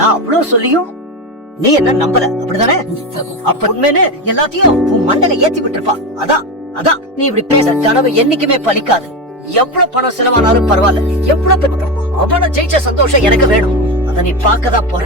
நான் அவ்வளவு சொல்லியும் நீ என்ன நம்பல, அப்படிதானே? அப்ப உண்மைன்னு எல்லாத்தையும் உன் மண்டல ஏத்தி விட்டுருப்பா. அதான் அதான் நீ இப்படி பேச. கனவு என்னைக்குமே பலிக்காது. எவ்வளவு பணம் செலவானாலும் பரவாயில்ல, எவ்வளவு அவனை ஜெயிச்ச சந்தோஷம் எனக்கு வேணும். அத நீ பாக்கதான் போற.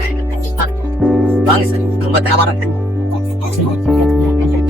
வாங்க சார், ரொம்ப தேவாரம்.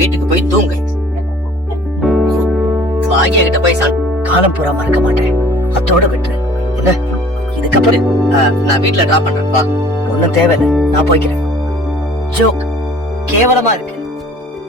வீட்டுக்கு போய் தூங்க. வாங்கிய கிட்ட போய் காலம் பூரா மறக்க மாட்டேன். அத்தோட விட்டுரு. என்ன இதுக்கப்புறம் நான் வீட்டுல டிராப் பண்றேன்ப்பா. ஒண்ணும் தேவையில்லை, நான் போய்க்கிறேன். ஜோக் கேவலமா இருக்கு.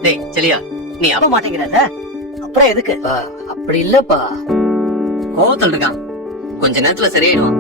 டேய் செலியா, நீ அப்ப மாட்டேங்கிறத அப்புறம் எதுக்கு? அப்படி இல்லப்பா, கோவத்தில் இருக்கான். கொஞ்ச நேரத்துல சரியாயிடும்.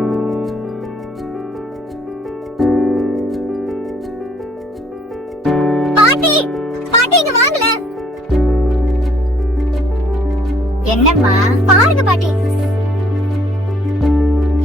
பாட்டி பாட்டி இங்க வாங்கல. என்னம்மா? பாருங்க பாட்டி,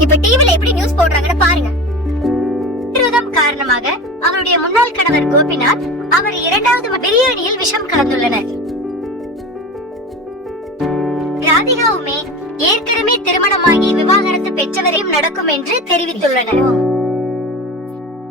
இப்ப டிவில எப்படி நியூஸ் போடுறாங்கன்னு பாருங்க. விரோதம் காரணமாக அவருடைய முன்னாள் கணவர் கோபிநாத் அவர் இரண்டாவது பிரியாணியில் விஷம் கலந்துள்ளனர். ராதிகாவுமே ஏற்கனவே திருமணமாகி விவாகரத்து பெற்றவரையும் நடக்கும் என்று தெரிவித்துள்ளனர்.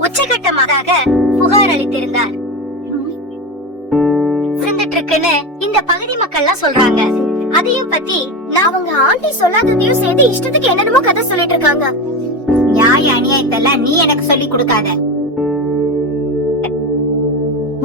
உச்சகட்டமாக புகார் அளித்திருந்தார். இருக்குன்னு இந்த பகுதி மக்கள் எல்லாம் சொல்றாங்க. அதையும் பத்தி நான் அவங்க ஆண்டி சொல்லாததையும் சேர்த்து இஷ்டத்துக்கு என்னென்னமோ கதை சொல்லிட்டு இருக்காங்க. நியாய அநியாயத்தெல்லாம் நீ எனக்கு சொல்லி கொடுக்காத.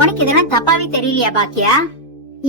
உனக்கு இதெல்லாம் தப்பாவே தெரியலையா பாக்கியா?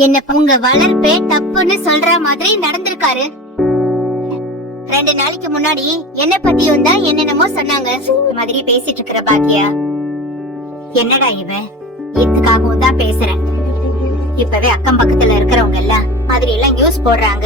என்ன உங்க வளர்ப்பே தப்புன்னு சொல்ற மாதிரி நடந்திருக்காரு. 2 நாளைக்கு முன்னாடி என்ன பத்தியும் தான் என்னென்னமோ சொன்னாங்க. மாதிரி பேசிட்டு இருக்கிற பாக்கியா. என்னடா இவன் இதுக்காகவும் தான் பேசுறேன். இப்பவே அக்கம் பக்கத்துல இருக்கிறவங்க எல்லாம் மாதிரி எல்லாம் நியூஸ் போடுறாங்க.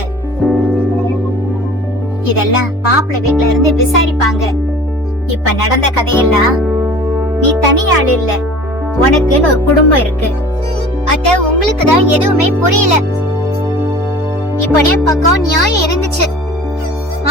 இதெல்லாம் மாப்பிள்ளை வீட்டுல இருந்து விசாரிப்பாங்க. இப்ப நடந்த கதையெல்லாம் நீ தனியாள் இல்ல, உனக்குன்னு ஒரு குடும்பம் இருக்கு. அத உங்களுக்குதான் எதுவுமே புரியல. இப்படியே பக்கம் நியாயம் இருந்துச்சு.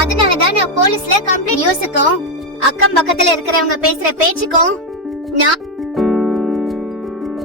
அதனாலதான் நான் போலீஸ்ல கம்ப்ளைண்ட். நியூஸுக்கும் அக்கம் பக்கத்துல இருக்கிறவங்க பேசுற பேச்சுக்கும்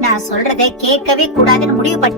நான் சொல்றதை கேட்கவே கூடாதுன்னு முடிவு பண்ண.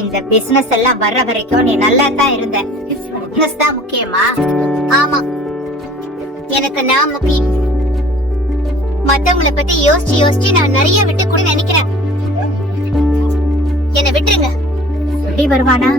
இந்த பிசினஸ் எல்லாம் வர்ற வரைக்கும் நீ நல்லா தான் இருந்த. பிசினஸ் தான் முக்கியமா? ஆமா, எனக்கு நான் முக்கியம். மத்தவங்களை பத்தி யோசிச்சு யோசிச்சு நான் நிறைய விட்டு கூட நினைக்கிறேன். என்ன விட்டுருங்க. எப்படி வருவானா?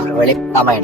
ஒரு வழி. ஆமா,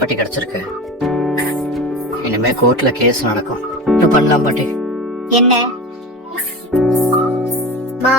பட்டி கிடைச்சிருக்கு. இனிமே கோர்ட்ல கேஸ் நடக்கும். என்ன பண்ணலாம் பாட்டி? என்ன மா,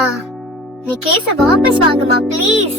நீ கேஸ வாபஸ் வாங்குமா ப்ளீஸ்.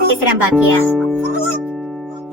பேசுறேன் பாக்கியா,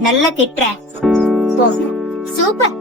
நல்லா திட்டுறேன். Super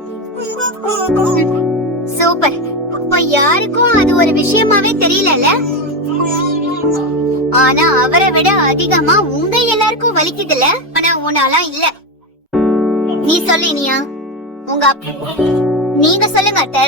super. இப்ப யாருக்கும் அது ஒரு விஷயமாவே தெரியல. ஆனா அவரை விட அதிகமா உங்க எல்லாருக்கும் வலிக்குதுல. ஆனா உன்னாலாம் இல்ல. நீ சொல்லினியா? உங்க நீங்க சொல்லுங்க அத்தை.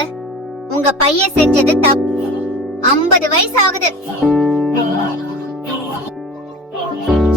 உங்க பையன் செஞ்சது தப்பு. 50 வயசு ஆகுது.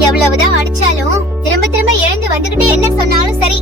எவ்வளவுதான் அடிச்சாலும் திரும்ப திரும்ப எழுந்து வந்துகிட்டு என்ன சொன்னாலும் சரி.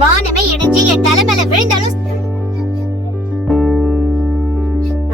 வானமே இடிஞ்சு என் தலைமையில விழுந்தாலும்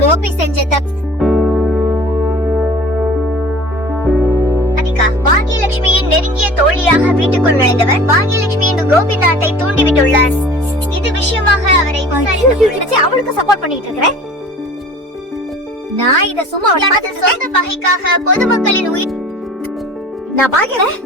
கோபி செஞ்ச தப்பு. பாகியலட்சுமியின் நெருங்கிய தோழியாக வீட்டுக்குள் நுழைந்தவர் பாகியலட்சுமியின் கோபிநாத்தை தூண்டிவிட்டுள்ளார். இது விஷயமாக அவரை அவளுக்கு சப்போர்ட் பண்ணிட்டு இருக்கிறேன். நான் இத சும்மா சொந்த பகைக்காக பொதுமக்களின் உயிர் நான் பாக்கிறேன்.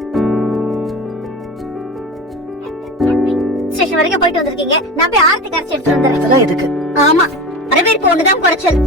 ஸ்டேஷன் வரைக்கும் போயிட்டு வந்திருக்கீங்க. நான் போய் ஆர்த்தி கரைச்சி எடுத்து வந்துடுறேன். எதுக்கு? ஆமா, வரவேற்பு ஒண்ணுதான் குறைச்சல்.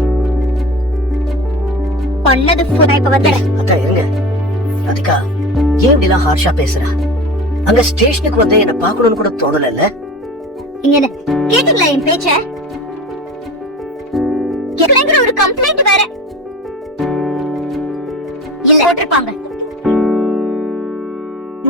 பண்ணது இப்ப வந்துடுறேன். ராதிகா, ஏன் இப்படிலாம் ஹார்ஷா பேசுற? அங்க ஸ்டேஷனுக்கு வந்து என்ன பாக்கணும்னு கூட தோணல. இங்க கேட்டீங்களா என் பேச்ச? கேட்கலங்கிற ஒரு கம்ப்ளைண்ட் வேற இல்ல போட்டிருப்பாங்க.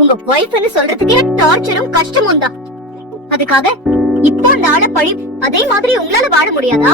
உங்க வைஃப்னு சொல்றதுக்கே டார்ச்சரும் கஷ்டமும் தான். அதுக்காக இப்போ அந்த ஆளை பழி அதே மாதிரி உங்களால வாழ முடியாதா?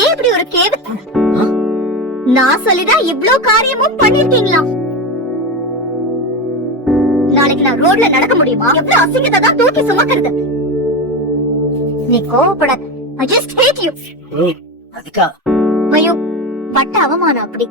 ஏன் இப்படி ஒரு கேள்வி? நான் சொல்லிதான் இவ்ளோ காரியமும் பண்ணிருக்கீங்களா? நாளைக்கு நான் ரோட்ல நடக்க முடியுமா? எவ்வளவு அசிங்கத்தை தான் தூக்கி சுமக்கிறது. நீ கோவப்படாத. I just hate you. Radhika, ஐயோ, பட்ட அவமானம் அப்படி.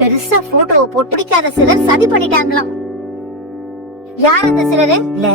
பெருசா போட்டோவை போட்டு பிடிக்காத சிலர் சதி பண்ணிட்டாங்களாம். யார் அந்த சிலரு? இல்ல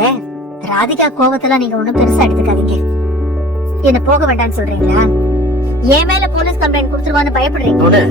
ராதிகா கோவத்துல நீங்க ஒண்ணும் பெருசா எடுத்துக்காதீங்க. என்ன போக வேண்டாம்னு சொல்றீங்களா? என் மேல போலீஸ் கம்ப்ளைண்ட் கொடுத்துருவான்னு பயப்படுறீங்க? ஒண்ணு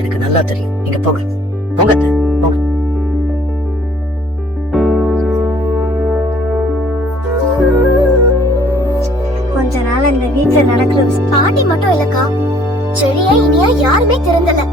எனக்கு நல்லா தெரியும். நீங்க போங்க போங்க அத்தை, போங்க. கொஞ்ச நாள் இந்த வீட்டுல நடக்கிறது பாட்டி மட்டும் இல்லக்கா, செடியா இனியா யாருமே திறந்தல.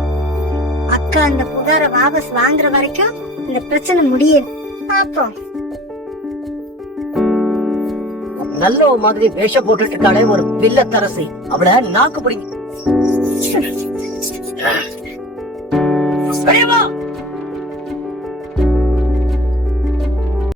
அக்கா அந்த புகார வாபஸ் வாங்குற வரைக்கும் இந்த பிரச்சனை முடியும். அப்போ நல்ல மாதிரி வேஷம் போட்டுட்டு இருக்காளே ஒரு வில்லத்தரசி, அவள நாக்கு பிடிங்க. வெளிய வா.